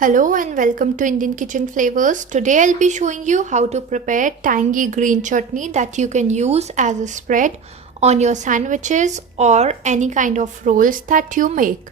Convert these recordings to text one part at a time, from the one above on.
Hello and welcome to Indian Kitchen Flavors. Today I'll be showing you how to prepare tangy green chutney that you can use as a spread on your sandwiches or any kind of rolls that you make.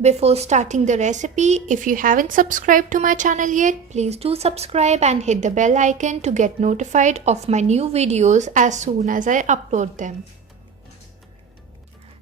Before starting the recipe, if you haven't subscribed to my channel yet, please do subscribe and hit the bell icon to get notified of my new videos as soon as I upload them.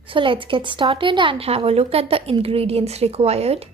So let's get started and have a look at the ingredients required.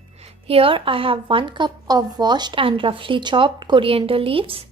Here I have 1 cup of washed and roughly chopped coriander leaves,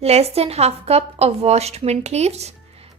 less than half cup of washed mint leaves,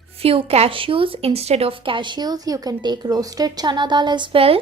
few cashews. Instead of cashews you can take roasted chana dal as well,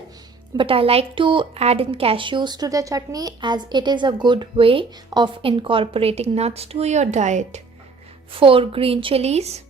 but I like to add in cashews to the chutney as it is a good way of incorporating nuts to your diet. 4 green chilies,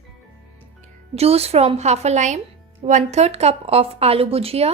juice from half a lime, 1/3 cup of aloo bhujia.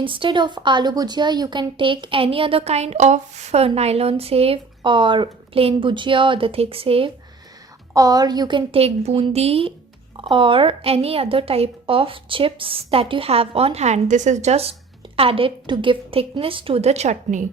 Instead of aloo bhujia, you can take any other kind of nylon save or plain bhujia or the thick save, or you can take bundi or any other type of chips that you have on hand. This is just added to give thickness to the chutney.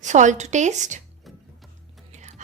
Salt to taste,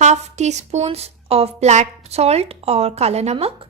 half teaspoons of black salt or kala namak,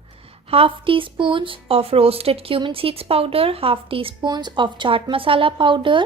half teaspoons of roasted cumin seeds powder, half teaspoons of chaat masala powder,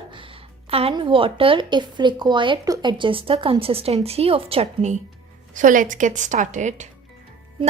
and water if required to adjust the consistency of chutney. So let's get started.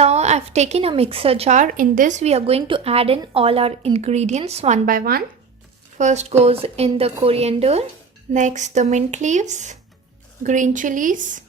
Now I've taken a mixer jar. In this we are going to add in all our ingredients one by one. First goes in the coriander, next the mint leaves, green chilies,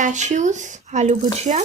cashews, aloo bhujia,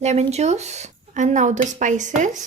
lemon juice, and now the spices: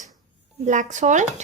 black salt,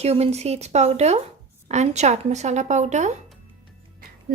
cumin seeds powder, and chaat masala powder.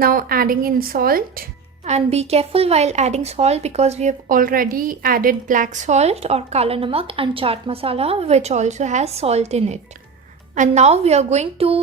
Now adding in salt, and be careful while adding salt because we have already added black salt or kala namak and chaat masala, which also has salt in it. And now we are going to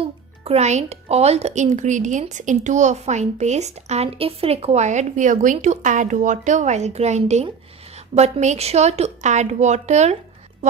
grind all the ingredients into a fine paste, and if required we are going to add water while grinding, but make sure to add water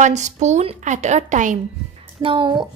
1 spoon at a time. Now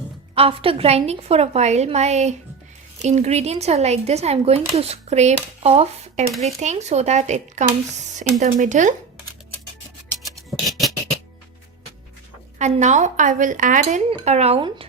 after grinding for a while, my ingredients are like this. I'm going to scrape off everything so that it comes in the middle. And now I will add in around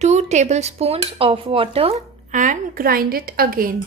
2 tablespoons of water and grind it again.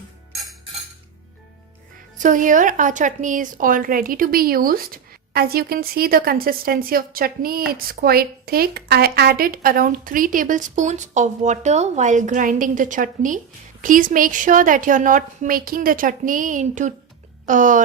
So here our chutney is all ready to be used. As you can see, the consistency of chutney, it's quite thick. I added around 3 tablespoons of water while grinding the chutney. Please make sure that you're not making the chutney into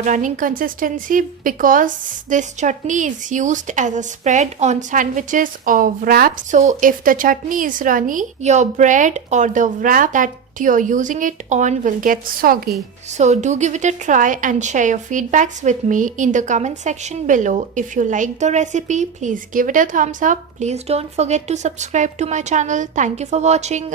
running consistency, because this chutney is used as a spread on sandwiches or wraps. So if the chutney is runny, your bread or the wrap that you're using it on will get soggy. So do give it a try and share your feedbacks with me in the comment section below. If you like the recipe, please give it a thumbs up. Please don't forget to subscribe to my channel. Thank you for watching.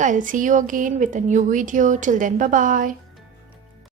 I'll see you again with a new video. Till then, bye bye.